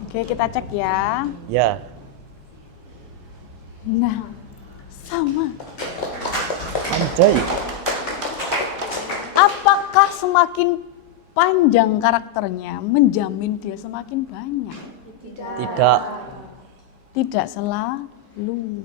Oke, kita cek ya. Ya. Nah, sama. Anjay. Apakah semakin panjang karakternya menjamin dia semakin banyak? Tidak. Tidak selalu.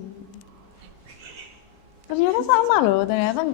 Ternyata sama loh, ternyata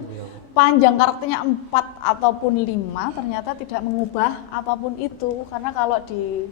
panjang karakternya 4 ataupun 5 ternyata tidak mengubah apapun itu. Karena kalau di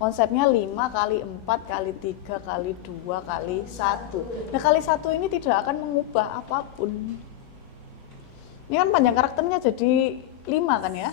konsepnya 5 kali 4 kali 3 kali 2 kali 1. Nah, kali 1 ini tidak akan mengubah apapun. Ini kan panjang karakternya jadi 5 kan ya?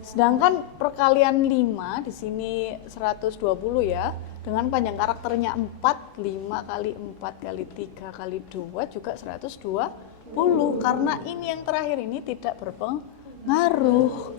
Sedangkan perkalian 5 di sini 120 ya. Dengan panjang karakternya 4, 5 kali 4 kali 3 kali 2 juga 120. Karena ini yang terakhir ini tidak berpengaruh.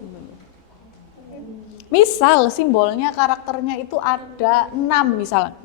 Misal simbolnya karakternya itu ada 6 misal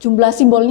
jumlah simbol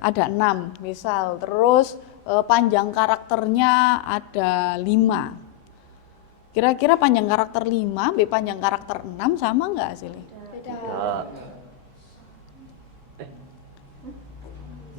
ada 6 misal, terus panjang karakternya ada 5. Kira-kira panjang karakter 5 sampai panjang karakter 6 sama nggak hasilnya? Beda.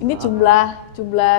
Ini jumlah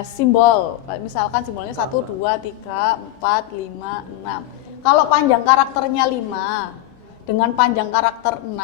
simbol. Misalkan simbolnya 1, 2, 3, 4, 5, 6. Kalau panjang karakternya 5 dengan panjang karakter 6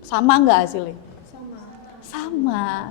sama nggak hasilnya? Sama.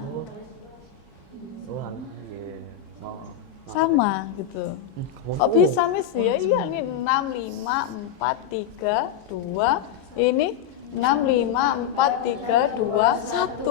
Sama gitu. Kok bisa Miss? Ya iya ini 6, 5, 4, 3, 2. Ini 6, 5, 4, 3, 2, 1.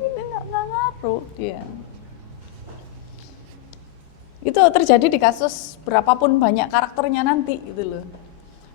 Ini nggak ngaruh dia. Itu terjadi di kasus berapapun banyak karakternya nanti gitu loh.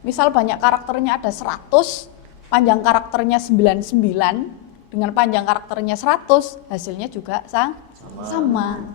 Misal banyak karakternya ada 100, panjang karakternya 99 dengan panjang karakternya 100, hasilnya juga sama.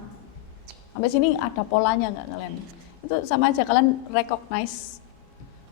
Sampai sini ada polanya nggak kalian? Itu sama aja, kalian recognize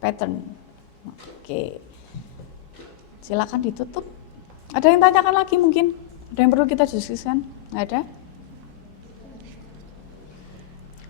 pattern. Oke. Silakan ditutup. Ada yang tanyakan lagi mungkin? Ada yang perlu kita diskusikan? Nggak ada?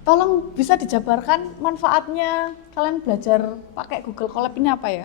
Tolong bisa dijabarkan manfaatnya kalian belajar pakai Google Colab ini apa ya?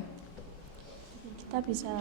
Kita bisa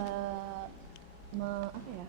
apa ya?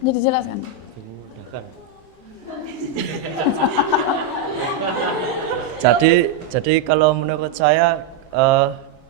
Jadi jelaskan. Dimudahkan. Jadi kalau menurut saya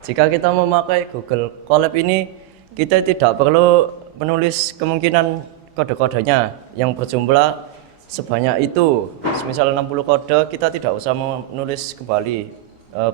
jika kita memakai Google Colab ini, kita tidak perlu menulis kemungkinan kode-kodenya yang berjumlah sebanyak itu. Misal 60 kode, kita tidak usah menulis kembali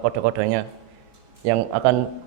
kode-kodenya yang akan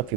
lebih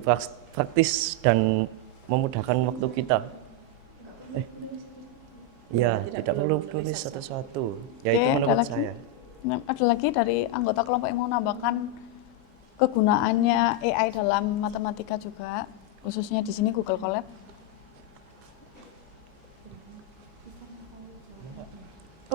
praktis dan memudahkan waktu kita. Ya, tidak perlu tulis satu-satu. Ya itu menurut saya. Ada lagi dari anggota kelompok yang mau menambahkan kegunaannya AI dalam matematika juga, khususnya di sini Google Colab.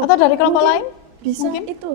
Atau dari kelompok lain? Bisa mungkin? itu.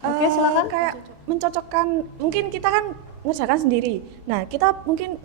Oke, silakan. Kayak mencocokkan, mungkin kita kan ngerjakan sendiri. Nah, kita mungkin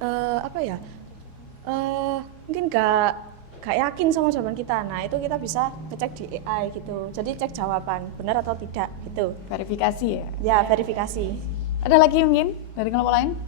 mungkin gak yakin sama jawaban kita. Nah, itu kita bisa ngecek di AI gitu. Jadi cek jawaban benar atau tidak gitu. Verifikasi ya? Ya, verifikasi. Ada lagi mungkin dari kelompok lain?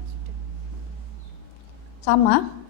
Sama?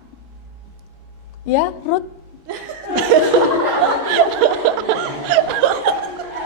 Ya, Ruth?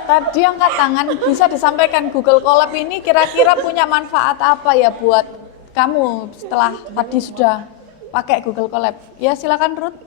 Tadi angkat tangan, bisa disampaikan Google Colab ini kira-kira punya manfaat apa ya buat kamu setelah tadi sudah pakai Google Colab? Ya, silakan Ruth.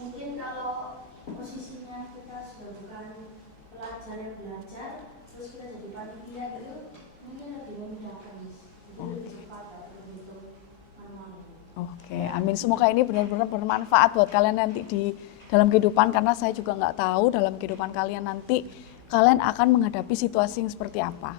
Mungkin kalau posisinya kita sudah bukan pelajar yang belajar, terus kita jadi panitia itu mungkin lebih memudahkan, jadi lebih cepat untuk manual. Oke, amin. Semoga ini benar-benar bermanfaat buat kalian nanti di dalam kehidupan, karena saya juga nggak tahu dalam kehidupan kalian nanti kalian akan menghadapi situasi yang seperti apa.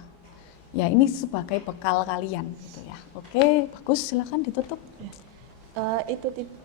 Ya, ini sebagai bekal kalian gitu ya. Oke, bagus, silakan ditutup.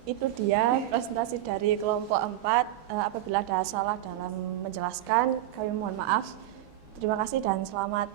Itu dia presentasi dari kelompok 4. Apabila ada salah dalam menjelaskan, kami mohon maaf. Terima kasih dan selamat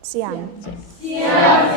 siang. Siang,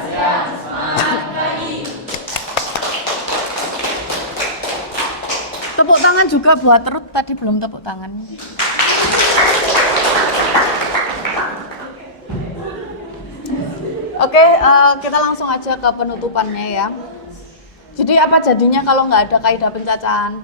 semangat pagi. Tepuk tangan juga buat Ruth, tadi belum tepuk tangan. Oke, kita langsung aja ke penutupannya ya. Jadi apa jadinya kalau nggak ada kaidah pencacahan?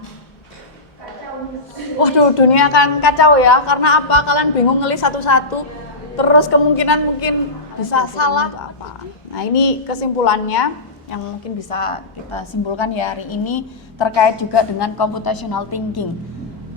Waduh, dunia akan kacau ya. Karena apa? Kalian bingung ngelis satu-satu. Terus kemungkinan mungkin bisa salah atau apa. Nah, ini kesimpulannya yang mungkin bisa kita simpulkan ya hari ini terkait juga dengan computational thinking.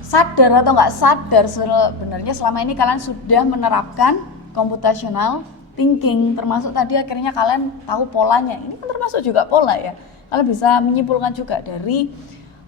Sadar atau nggak sadar sebenarnya selama ini kalian sudah menerapkan computational thinking, termasuk tadi akhirnya kalian tahu polanya. Ini kan termasuk juga pola ya. Kalian bisa menyimpulkan juga dari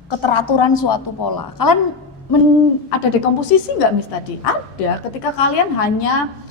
keteraturan suatu pola. Kalian ada dekomposisi nggak Miss tadi? Ada, ketika kalian hanya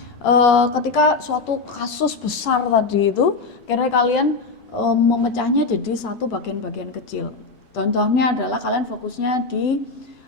ketika suatu kasus besar tadi itu, kira kalian memecahnya jadi satu bagian-bagian kecil. Contohnya adalah kalian fokusnya di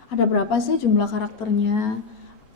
ada berapa sih jumlah karakternya,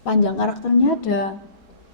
panjang karakternya ada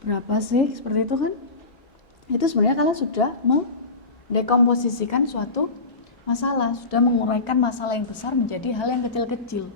berapa sih, seperti itu kan? Itu sebenarnya kalian sudah mendekomposisikan suatu masalah, sudah menguraikan masalah yang besar menjadi hal yang kecil-kecil.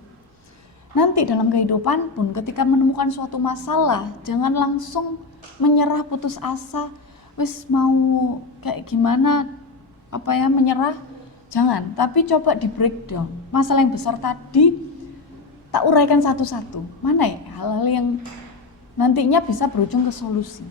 Nanti dalam kehidupan pun ketika menemukan suatu masalah, jangan langsung menyerah, putus asa, wis mau kayak gimana, menyerah, jangan. Tapi coba di breakdown, masalah yang besar tadi tak uraikan satu-satu. Mana ya hal-hal yang nantinya bisa berujung ke solusi.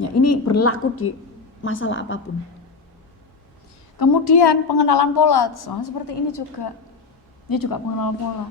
Ya, ini berlaku di masalah apapun. Kemudian pengenalan pola, soalnya seperti ini juga. Ini juga pengenalan pola.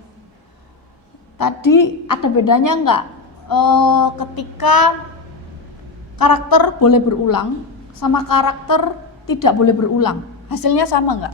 Tadi ada bedanya enggak? Ketika karakter boleh berulang sama karakter tidak boleh berulang, hasilnya sama enggak?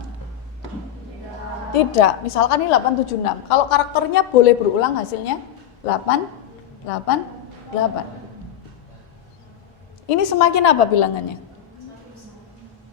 Tidak. Misalkan ini 876. Kalau karakternya boleh berulang, hasilnya 8, 8, 8. Ini semakin apa bilangannya?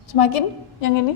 Semakin yang ini?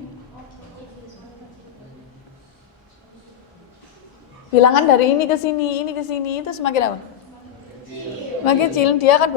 Bilangan dari ini ke sini itu semakin apa? Semakin kecil, dia akan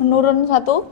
menurun satu.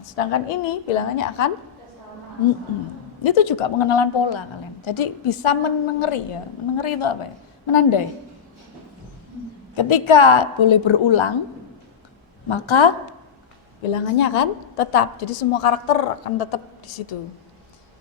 Sedangkan ini bilangannya akan itu juga pengenalan pola kalian. Jadi bisa menengeri ya. Menengeri itu apa ya? Menandai. Ketika boleh berulang, maka bilangannya akan tetap. Jadi semua karakter akan tetap di situ.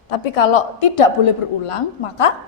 Tapi kalau tidak boleh berulang, maka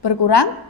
berkurang.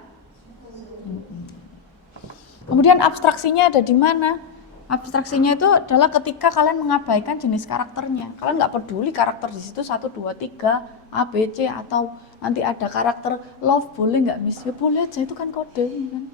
Kemudian abstraksinya ada di mana? Abstraksinya itu adalah ketika kalian mengabaikan jenis karakternya. Kalian nggak peduli karakter di situ 1, 2, 3, A, B, C, atau nanti ada karakter love, boleh nggak Miss? Ya boleh aja, itu kan kode kan.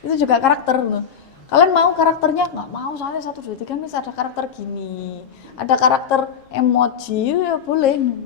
Itu juga karakter loh. Kalian mau karakternya? Nggak mau, soalnya 1, 2, 3 Miss ada karakter gini, ada karakter emoji, ya boleh.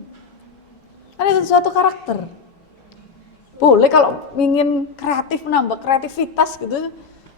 Kan itu suatu karakter. Boleh kalau ingin kreatif, menambah kreativitas gitu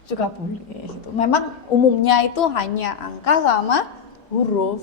juga boleh gitu. Memang umumnya itu hanya angka sama huruf.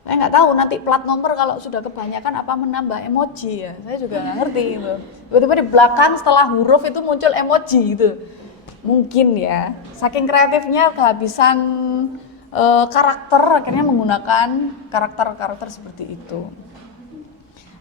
Saya nggak tahu nanti plat nomor kalau sudah kebanyakan apa menambah emoji ya. Saya juga nggak ngerti gitu. Tiba-tiba di belakang setelah huruf itu muncul emoji gitu. Mungkin ya. Saking kreatifnya kehabisan karakter akhirnya menggunakan karakter-karakter seperti itu.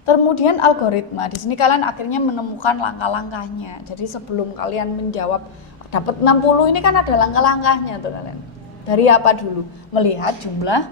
Kemudian algoritma. Di sini kalian akhirnya menemukan langkah-langkahnya. Jadi sebelum kalian menjawab dapat 60 ini kan ada langkah-langkahnya tuh kalian. Dari apa dulu? Melihat jumlah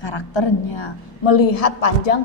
karakternya, melihat panjang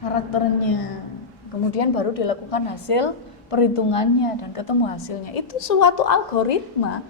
karakternya. Kemudian baru dilakukan hasil perhitungannya dan ketemu hasilnya. Itu suatu algoritma.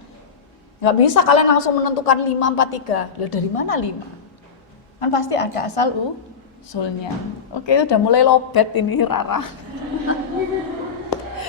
Nggak bisa kalian langsung menentukan 5, 4, 3. Lah dari mana 5? Kan pasti ada asal usulnya. Oke, udah mulai lobet ini Rara.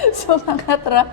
Semangat Rara.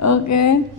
Oke.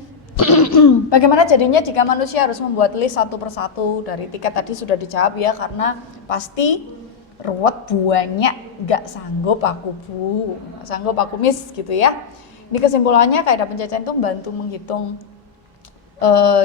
Bagaimana jadinya jika manusia harus membuat list satu persatu? Dari tiket tadi sudah dijawab ya, karena pasti ruwet, banyak, nggak sanggup aku Bu, nggak sanggup aku Miss gitu ya. Ini kesimpulannya kaidah penjajahan itu membantu menghitung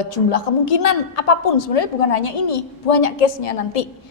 jumlah kemungkinan apapun, sebenarnya bukan hanya ini, banyak case-nya nanti.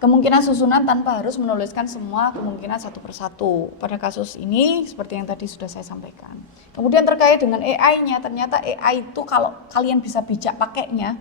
Kemungkinan susunan tanpa harus menuliskan semua kemungkinan satu persatu. Pada kasus ini seperti yang tadi sudah saya sampaikan. Kemudian terkait dengan AI-nya, ternyata AI itu kalau kalian bisa bijak pakainya,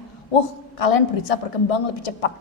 kalian bisa berkembang lebih cepat.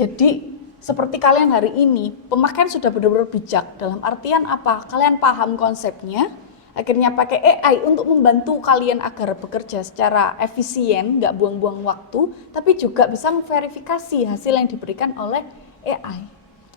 Jadi seperti kalian hari ini, pemakaian sudah benar-benar bijak. Dalam artian apa? Kalian paham konsepnya, akhirnya pakai AI untuk membantu kalian agar bekerja secara efisien, nggak buang-buang waktu, tapi juga bisa memverifikasi hasil yang diberikan oleh AI.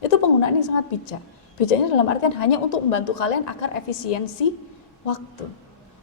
Itu penggunaan yang sangat bijak. Bijaknya dalam artian hanya untuk membantu kalian agar efisiensi waktu.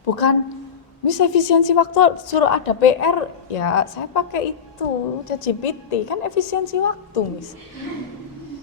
Bukan, bisa efisiensi waktu suruh ada PR, ya saya pakai itu, ChatGPT, kan efisiensi waktu Miss.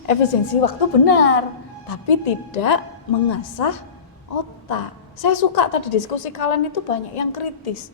Efisiensi waktu benar, tapi tidak mengasah otak. Saya suka tadi diskusi kalian itu banyak yang kritis.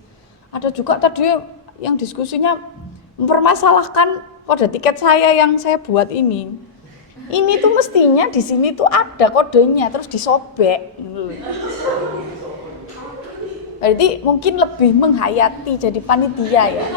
Ada juga tadi yang diskusinya mempermasalahkan kode tiket saya yang saya buat ini. Ini tuh mestinya di sini tuh ada kodenya terus disobek. Berarti mungkin lebih menghayati jadi panitia ya.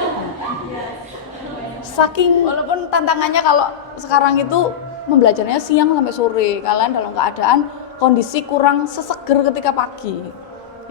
Saking walaupun tantangannya kalau sekarang itu membelajarnya siang sampai sore, kalian dalam keadaan kondisi kurang seseger ketika pagi.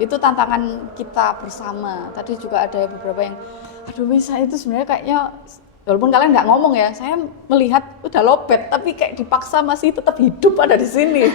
Itu tantangan kita bersama. Tadi juga ada beberapa yang, aduh saya itu sebenarnya kayaknya, walaupun kalian nggak ngomong ya, saya melihat udah lobet, tapi kayak dipaksa masih tetap hidup ada di sini.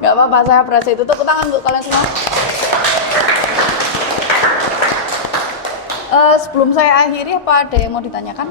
Nggak apa-apa, saya berasa itu. Tepuk tangan untuk kalian semua. Sebelum saya akhiri, apa ada yang mau ditanyakan?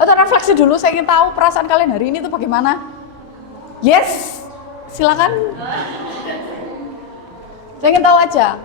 Atau refleksi dulu, saya ingin tahu perasaan kalian hari ini tuh bagaimana? Yes, silakan. Saya ingin tahu aja,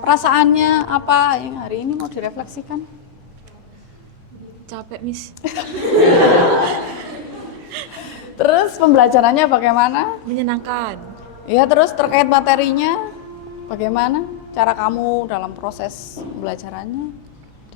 perasaannya apa yang hari ini mau direfleksikan? Capek, Miss. Terus pembelajarannya bagaimana? Menyenangkan. Ya, terus terkait materinya, bagaimana cara kamu dalam proses pembelajarannya,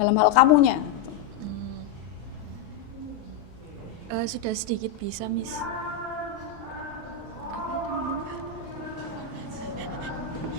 dalam hal kamunya? Sudah sedikit bisa, Miss.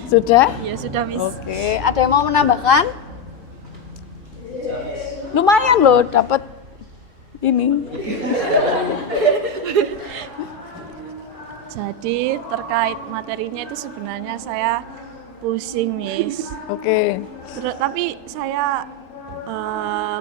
Sudah? Ya sudah, Miss. Oke, ada yang mau menambahkan? Lumayan loh dapat ini. Jadi terkait materinya itu sebenarnya saya pusing, Miss. Oke. Tapi saya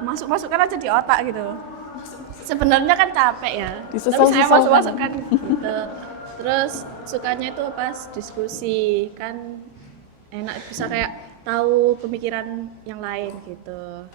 masukkan aja di otak gitu. Sebenarnya kan capek ya. Tapi saya masukkan gitu. Terus sukanya itu pas diskusi, kan enak bisa kayak tahu pemikiran yang lain gitu.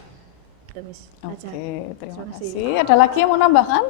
Gitu, Miss. Oke, terima kasih. Ada lagi yang mau nambahkan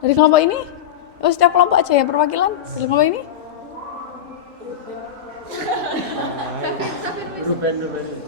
dari kelompok ini? Oh, setiap kelompok aja ya perwakilan dari kelompok ini?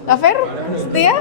Kafir? Setia?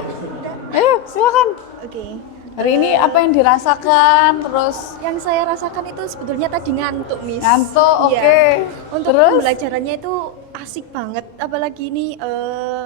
Ayo, silakan. Oke. Hari ini apa yang dirasakan? Terus yang saya rasakan itu sebetulnya tadi ngantuk, Miss. Ngantuk, Iya. oke. Untuk Terus? pembelajarannya itu asik banget. Apalagi ini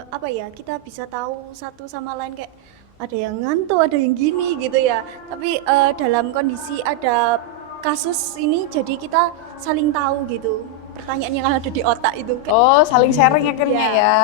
apa ya? Kita bisa tahu satu sama lain kayak ada yang ngantuk, ada yang gini gitu ya. Tapi dalam kondisi ada kasus ini jadi kita saling tahu gitu. Pertanyaan yang ada di otak itu kan. Oh, saling sharing akhirnya ya.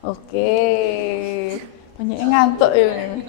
Oke. Banyak yang ngantuk ya.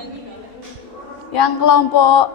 Yang kelompok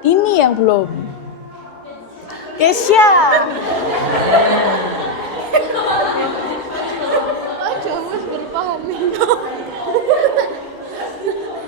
ini yang belum. Kesya.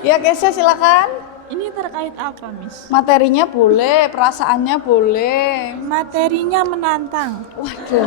Ya, Kesya silakan. Ini terkait apa, Miss? Materinya boleh, perasaannya boleh. Materinya menantang. Waduh.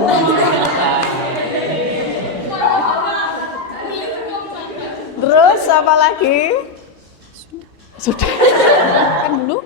Terus apa lagi? Sudah. Kan dulu.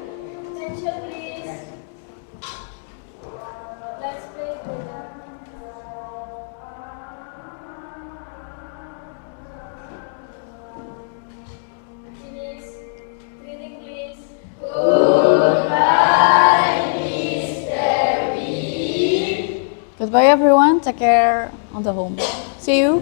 Goodbye everyone, take care on the home. See you.